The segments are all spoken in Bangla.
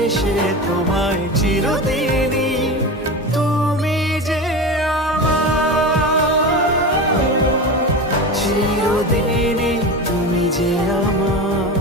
শেষে তোমায় চিরদিনই তুমি যে আমার, চিরদিনই তুমি যে আমার,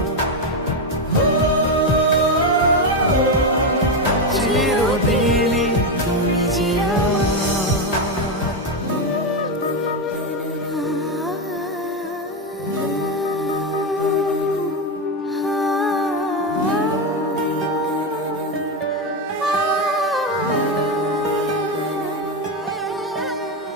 চিরদিনই তুমি যে আমার।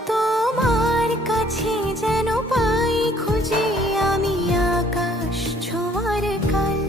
তোমার কাছে যেন পাই খুঁজে আমি আকাশ ছোঁয়ার কাল,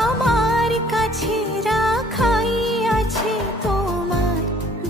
আমার কাছে রাখাই আছে তোমার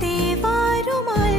দেবার মাল।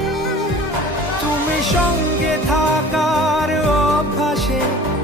তুমি সঙ্গে থাকার অভ্যাসে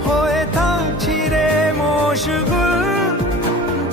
হয়ে থাকছি রে মশগুল,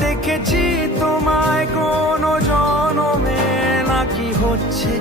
দেখেছি তোমায় কোনো জনমে নাকি হচ্ছে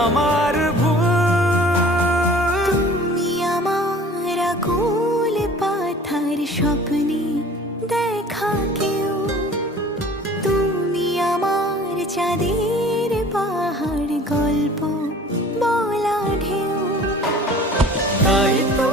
আমার ভুল। তুমি আমার আকুল পাথার স্বপ্নে দেখা কেউ, তুমি আমার চাঁদের পাহাড় গল্প বলা ঢেউ। তাই তো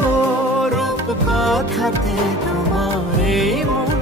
রূপ কথাতে তোমার এই মন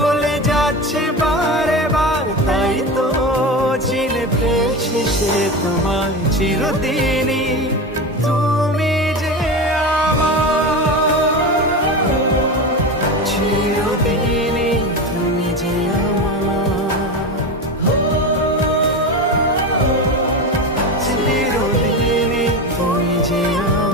গলে যাচ্ছে বারে বার, তাই তো চিনে ফেলছে সে তোমায় চিরদিনই